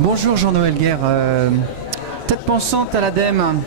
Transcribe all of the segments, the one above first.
Bonjour Jean-Noël Guerre, tête pensante à l'ADEME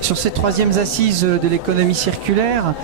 sur ces troisièmes assises de l'économie circulaire.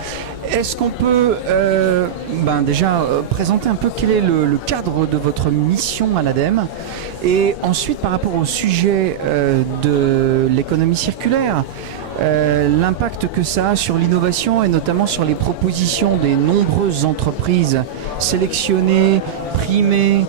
Est-ce qu'on peut déjà présenter un peu quel est le cadre de votre mission à l'ADEME et ensuite par rapport au sujet de l'économie circulaire, l'impact que ça a sur l'innovation et notamment sur les propositions des nombreuses entreprises sélectionnées, primées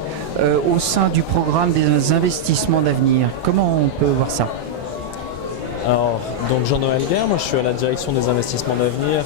au sein du programme des investissements d'avenir. Comment on peut voir ça ? Alors, donc Jean-Noël Guerre, moi je suis à la direction des investissements d'avenir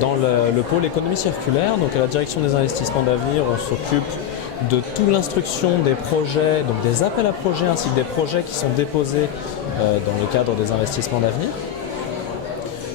dans le pôle économie circulaire. Donc à la direction des investissements d'avenir, on s'occupe de toute l'instruction des projets, donc des appels à projets ainsi que des projets qui sont déposés dans le cadre des investissements d'avenir.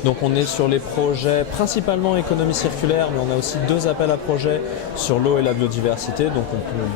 Donc on est sur les projets principalement économie circulaire, mais on a aussi deux appels à projets sur l'eau et la biodiversité, donc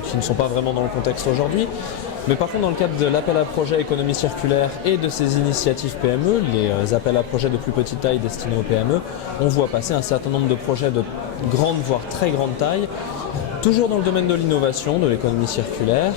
qui ne sont pas vraiment dans le contexte aujourd'hui. Mais par contre, dans le cadre de l'appel à projet économie circulaire et de ces initiatives PME, les appels à projets de plus petite taille destinés aux PME, on voit passer un certain nombre de projets de grande, voire très grande taille, toujours dans le domaine de l'innovation, de l'économie circulaire.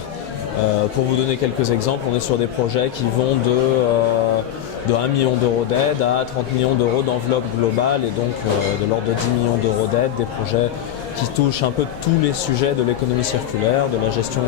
Pour vous donner quelques exemples, on est sur des projets qui vont de 1 million d'euros d'aide à 30 millions d'euros d'enveloppe globale et donc de l'ordre de 10 millions d'euros d'aide, des projets qui touchent un peu tous les sujets de l'économie circulaire, de la gestion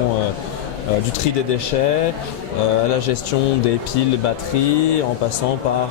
du tri des déchets, à la gestion des piles, batteries, en passant par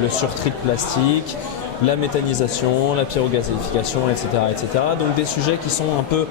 le surtri de plastique, la méthanisation, la pyrogazéification, etc., etc. Donc des sujets qui sont un peu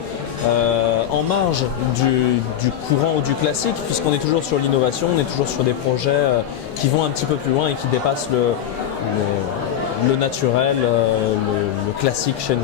en marge du courant ou du classique, puisqu'on est toujours sur l'innovation, on est toujours sur des projets qui vont un petit peu plus loin et qui dépassent le naturel, le classique chez nous.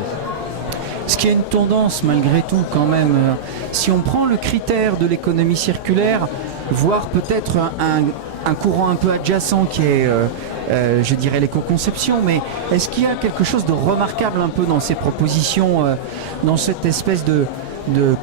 Ce qui est une tendance malgré tout quand même, si on prend le critère de l'économie circulaire, voire peut-être un courant un peu adjacent qui est, je dirais, l'éco-conception, mais est-ce qu'il y a quelque chose de remarquable un peu dans ces propositions, dans cette espèce de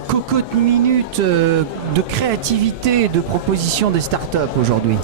cocotte minute de créativité et de propositions des startups aujourd'hui ?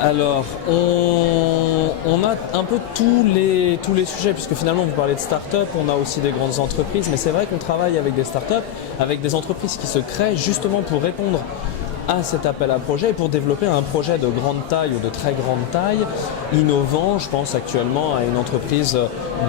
Alors, on a un peu tous les sujets, puisque finalement vous parlez de start-up, on a aussi des grandes entreprises, mais c'est vrai qu'on travaille avec des start-up, avec des entreprises qui se créent justement pour répondre à cet appel à projet et pour développer un projet de grande taille ou de très grande taille, innovant. Je pense actuellement à une entreprise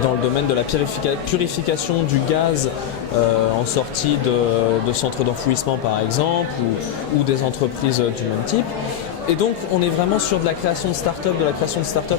dans le domaine de la purification du gaz en sortie de centres d'enfouissement par exemple, ou des entreprises du même type. Et donc on est vraiment sur de la création de start-up,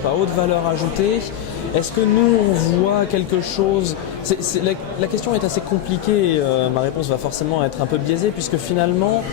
à haute valeur ajoutée. Est-ce que nous on voit quelque chose ? La question est assez compliquée et ma réponse va forcément être un peu biaisée, puisque finalement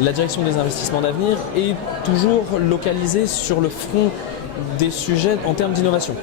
la direction des investissements d'avenir est toujours localisée sur le front des sujets en termes d'innovation.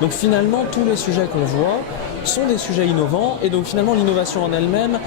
Donc finalement tous les sujets qu'on voit sont des sujets innovants, et donc finalement l'innovation en elle-même,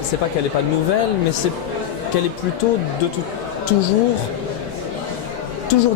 c'est pas qu'elle n'est pas nouvelle, mais c'est qu'elle est plutôt toujours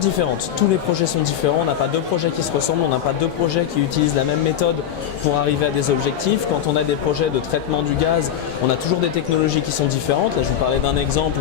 différente. Tous les projets sont différents, on n'a pas deux projets qui se ressemblent, on n'a pas deux projets qui utilisent la même méthode pour arriver à des objectifs. Quand on a des projets de traitement du gaz, on a toujours des technologies qui sont différentes. Là je vous parlais d'un exemple,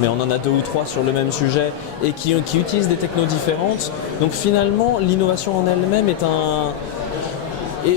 mais on en a deux ou trois sur le même sujet et qui utilisent des technos différentes. Donc finalement l'innovation en elle-même est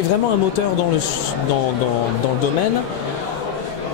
vraiment un moteur dans le domaine.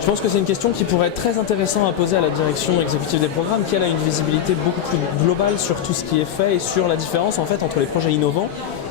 Je pense que c'est une question qui pourrait être très intéressante à poser à la direction exécutive des programmes, qui elle a une visibilité beaucoup plus globale sur tout ce qui est fait et sur la différence en fait entre les projets innovants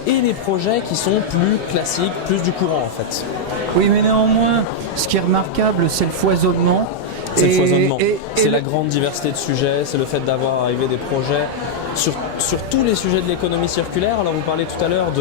et les projets qui sont plus classiques, plus du courant en fait. Oui, mais néanmoins, ce qui est remarquable, c'est le foisonnement. C'est le foisonnement, c'est la grande diversité de sujets, c'est le fait d'avoir arrivé des projets sur tous les sujets de l'économie circulaire. Alors vous parlez tout à l'heure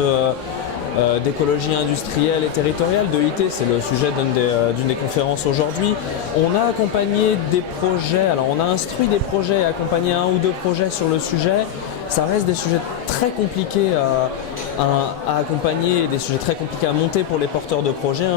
d'écologie industrielle et territoriale, de IT, c'est le sujet d'une des conférences aujourd'hui. On a accompagné des projets, alors on a instruit des projets et accompagné un ou deux projets sur le sujet. Ça reste des sujets très compliqués à accompagner, des sujets très compliqués à monter pour les porteurs de projets.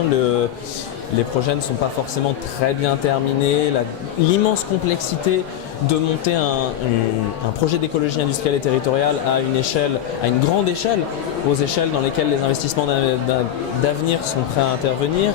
Les projets ne sont pas forcément très bien terminés. L'immense complexité de monter un projet d'écologie industrielle et territoriale à une grande échelle, aux échelles dans lesquelles les investissements d'avenir sont prêts à intervenir,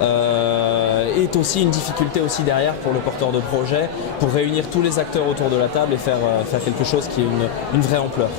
est aussi une difficulté aussi derrière pour le porteur de projet, pour réunir tous les acteurs autour de la table et faire quelque chose qui ait une vraie ampleur.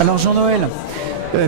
Alors Jean-Noël,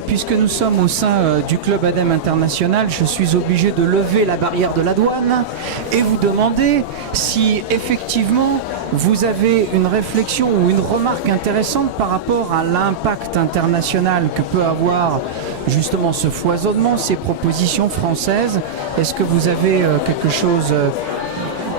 puisque nous sommes au sein du club ADEME International, je suis obligé de lever la barrière de la douane et vous demander si effectivement vous avez une réflexion ou une remarque intéressante par rapport à l'impact international que peut avoir justement ce foisonnement, ces propositions françaises. Est-ce que vous avez quelque chose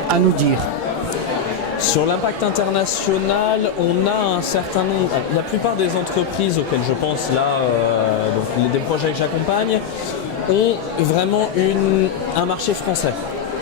à nous dire ? Sur l'impact international, on a un certain nombre, la plupart des entreprises auxquelles je pense là, donc des projets que j'accompagne, ont vraiment un marché français.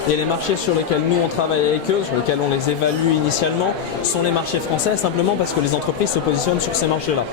Et les marchés sur lesquels nous on travaille avec eux, sur lesquels on les évalue initialement, sont les marchés français, simplement parce que les entreprises se positionnent sur ces marchés-là.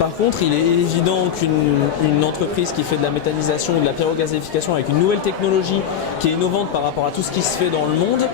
Par contre, il est évident qu'une entreprise qui fait de la méthanisation ou de la pyrogazéification avec une nouvelle technologie qui est innovante par rapport à tout ce qui se fait dans le monde,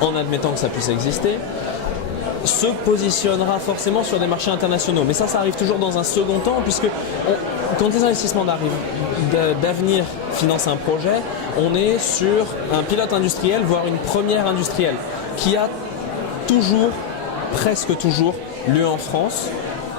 en admettant que ça puisse exister, se positionnera forcément sur des marchés internationaux. Mais ça arrive toujours dans un second temps, puisque quand des investissements d'avenir financent un projet, on est sur un pilote industriel, voire une première industrielle, qui a toujours, presque toujours, lieu en France,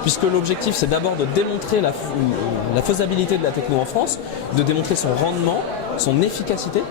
puisque l'objectif c'est d'abord de démontrer la faisabilité de la techno en France, de démontrer son rendement, son efficacité,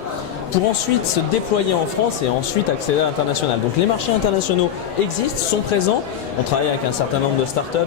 pour ensuite se déployer en France et ensuite accéder à l'international. Donc les marchés internationaux existent, sont présents. On travaille avec un certain nombre de startups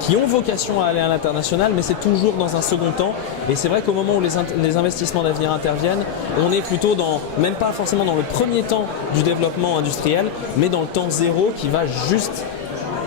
qui ont vocation à aller à l'international, mais c'est toujours dans un second temps. Et c'est vrai qu'au moment où les investissements d'avenir interviennent, on est plutôt même pas forcément dans le premier temps du développement industriel, mais dans le temps zéro qui va juste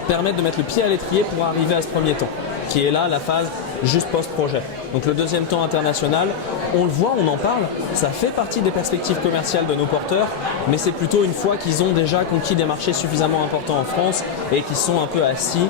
permettre de mettre le pied à l'étrier pour arriver à ce premier temps, qui est là la phase juste post-projet. Donc le deuxième temps international, on le voit, on en parle, ça fait partie des perspectives commerciales de nos porteurs, mais c'est plutôt une fois qu'ils ont déjà conquis des marchés suffisamment importants en France et qu'ils sont un peu assis,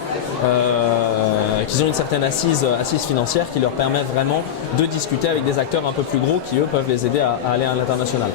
qu'ils ont une certaine assise financière qui leur permet vraiment de discuter avec des acteurs un peu plus gros qui eux peuvent les aider à aller à l'international.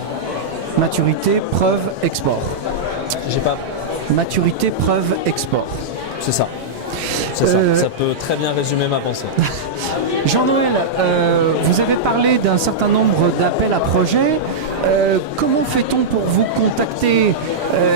Maturité, preuve, export. J'ai pas... Maturité, preuve, export. C'est ça. C'est ça. Ça peut très bien résumer ma pensée. Jean-Noël, vous avez parlé d'un certain nombre d'appels à projets. Comment fait-on pour vous contacter ?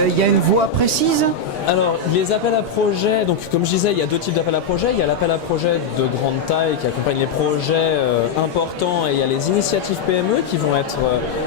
Il y a une voie précise ? Alors, les appels à projets, donc comme je disais, il y a deux types d'appels à projets. Il y a l'appel à projets de grande taille qui accompagne les projets importants et il y a les initiatives PME qui vont être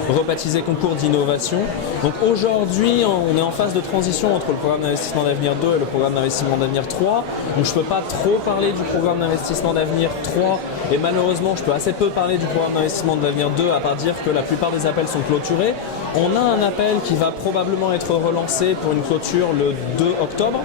rebaptisées concours d'innovation. Donc aujourd'hui, on est en phase de transition entre le programme d'investissement d'avenir 2 et le programme d'investissement d'avenir 3. Donc je ne peux pas trop parler du programme d'investissement d'avenir 3 et malheureusement, je peux assez peu parler du programme d'investissement d'avenir 2 à part dire que la plupart des appels sont clôturés. On a un appel qui va probablement être relancé pour une clôture le 2 octobre.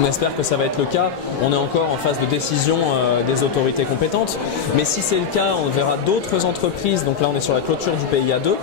On espère que ça va être le cas. On est encore en phase de décision des autorités compétentes. Mais si c'est le cas, on verra d'autres entreprises. Donc là, on est sur la clôture du PIA 2.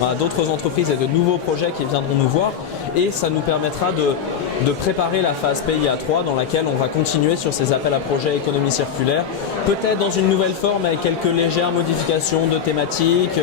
On a d'autres entreprises et de nouveaux projets qui viendront nous voir. Et ça nous permettra de préparer la phase PIA 3 dans laquelle on va continuer sur ces appels à projets économie circulaire. Peut-être dans une nouvelle forme avec quelques légères modifications de thématiques.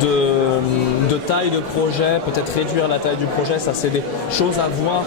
De taille de projet, peut-être réduire la taille du projet, ça c'est des choses à voir.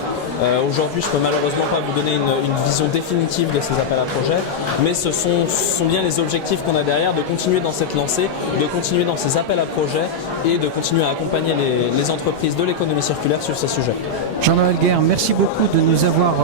Aujourd'hui, je ne peux malheureusement pas vous donner une vision définitive de ces appels à projets, mais ce sont bien les objectifs qu'on a derrière, de continuer dans cette lancée, de continuer dans ces appels à projets et de continuer à accompagner les entreprises de l'économie circulaire sur ces sujets. Jean-Noël Guerre, merci beaucoup de nous avoir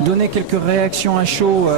donné quelques réactions à chaud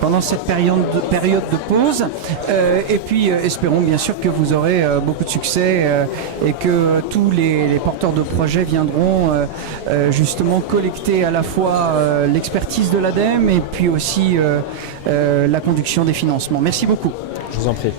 pendant cette période de pause. Et puis, espérons bien sûr que vous aurez beaucoup de succès et que tous les porteurs de projets viendront justement collecter à la fois l'expertise de l'ADEME et puis aussi la conduction des financements. Merci beaucoup. Je vous en prie.